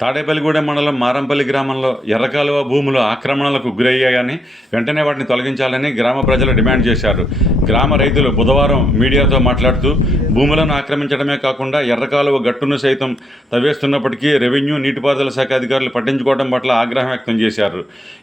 తాడేపల్లిగూడెం మండలం మారంపల్లి గ్రామంలో ఎర్రకాలువ భూములు ఆక్రమణలకు గురయ్యాయని వెంటనే వాటిని తొలగించాలని గ్రామ ప్రజలు డిమాండ్ చేశారు. గ్రామ రైతులు బుధవారం మీడియాతో మాట్లాడుతూ భూములను ఆక్రమించడమే కాకుండా ఎర్రకాలువ గట్టును సైతం తవ్వేస్తున్నప్పటికీ రెవెన్యూ నీటిపారుదల శాఖ అధికారులు పట్టించుకోవడం పట్ల ఆగ్రహం వ్యక్తం చేశారు.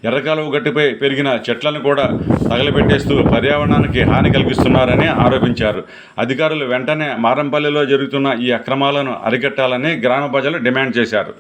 ఎర్రకాలువ గట్టుపై పెరిగిన చెట్లను కూడా తగలబెట్టేస్తూ పర్యావరణానికి హాని కలిగిస్తున్నారని ఆరోపించారు. అధికారులు వెంటనే మారంపల్లిలో జరుగుతున్న ఈ అక్రమాలను అరికట్టాలని గ్రామ ప్రజలు డిమాండ్ చేశారు.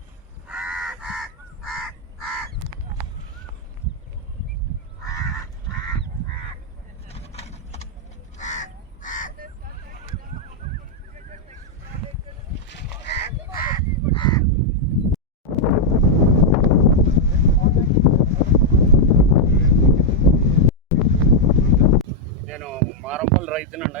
మారంపల్లి రైతునండి.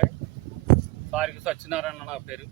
సారికి సత్యనారాయణ నా పేరు.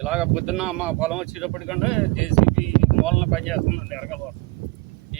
ఇలాగ పొద్దున్న మా పొలం వచ్చేటప్పటికంటే జేసీబీ మూలన పనిచేస్తుందండి ఎరగలో.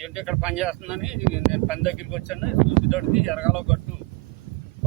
ఏంటి ఇక్కడ పనిచేస్తుందని నేను పని దగ్గరికి వచ్చాను. చూసేటోడికి ఎరగలో గట్టు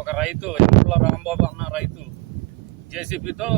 ఒక రైతు ఇంట్లో రాంబాబు అన్న రైతు జేసీబీతో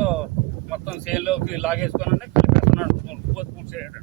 మొత్తం సేల్లోకి లాగేసుకొని కలిపేస్తున్నాడు. మురికిపోతు పూడ్చేసాడు.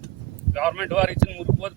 గవర్నమెంట్ వారు ఇచ్చిన మురికిపోతు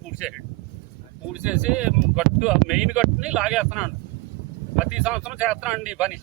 పూడ్చేసి గట్టు మెయిన్ గట్టుని లాగేస్తున్నాడు. ప్రతి సంవత్సరం చేస్తున్నాండి ఈ పని.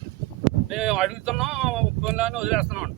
మేము అడుగుతున్నాం, కొన్ని వదిలేస్తున్నాం.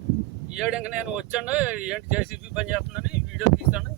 ఈ ఏడు ఇంకా నేను వచ్చాను, ఏంటి జేసీబీ పని చేస్తుందని వీడియో తీసాను.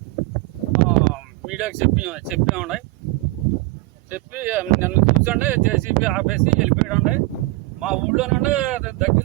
మీడియాకి చెప్పామండి. చెప్పి నన్ను చూసండి జేసీబీ ఆపేసి వెళ్ళిపోయాడండి. మా ఊళ్ళోనండి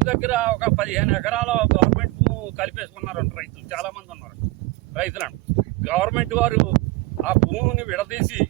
దగ్గర ఒక 15 ఎకరాల గవర్నమెంట్ కలిపేసుకున్నారండి రైతులు. చాలామంది ఉన్నారు రైతులండి. గవర్నమెంట్ వారు ఆ భూమిని విడదీసి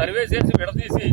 సర్వే చేసి విడదీసి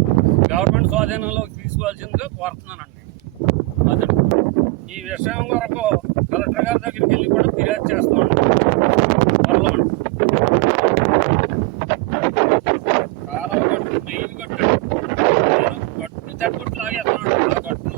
గవర్నమెంట్ స్వాధీనంలోకి తీసుకోవాల్సిందిగా కోరుతున్నానండి. అదే ఈ విషయం వరకు కలెక్టర్ గారి దగ్గరికి వెళ్ళి కూడా ఫిర్యాదు చేస్తున్నాను. త్వరలో కాలువ గట్టు మెయిన్ గట్టు తట్టుకొట్టు లాగేస్తున్నాడు. ఆ గట్టు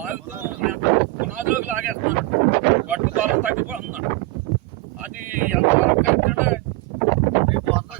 లాగుతూ పునాదిలోకి లాగేస్తున్నాడు. గట్టు త్వరలో తగ్గిపోతున్నాడు. అది ఎంతవరకు కరెక్ట్? రేపు వరద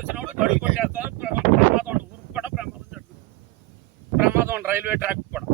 వచ్చినప్పుడు గడుపు కొట్టేస్తారు. ప్రమాదం ఊరికి కూడా ప్రమాదం రైల్వే ట్రాక్ కూడా.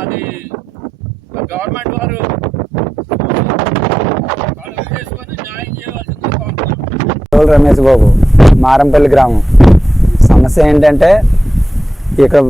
అది గవర్నమెంట్ వారు చేసుకొని న్యాయం చేయవలసింది కోరుతున్నాను. రమేష్ బాబు, మారంపల్లి గ్రామం. సమస్య ఏంటంటే ఇక్కడ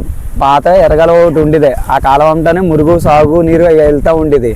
పాత ఎరగల ఒకటి ఉండేది. ఆ కాలం అంతానే మురుగు సాగు నీరు వెళ్తూ ఉండేది.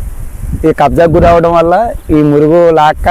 ఈ కబ్జాకు గురి అవడం వల్ల ఈ మురుగు లాక్క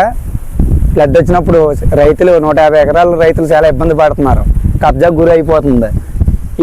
ఫ్లడ్ వచ్చినప్పుడు రైతులు 150 ఎకరాల రైతులు చాలా ఇబ్బంది పడుతున్నారు. కబ్జాకు గురి అయిపోతుంది.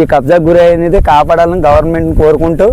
ఈ కబ్జాకు గురి అనేది కాపాడాలని గవర్నమెంట్ని కోరుకుంటూ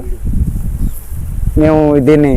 మేము దీన్ని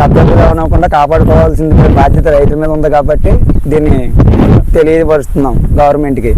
కబ్జాకు గురి అవ్వకుండా కాపాడుకోవాల్సింది బాధ్యత రైతుల మీద ఉంది కాబట్టి దీన్ని తెలియపరుస్తున్నాం గవర్నమెంట్కి.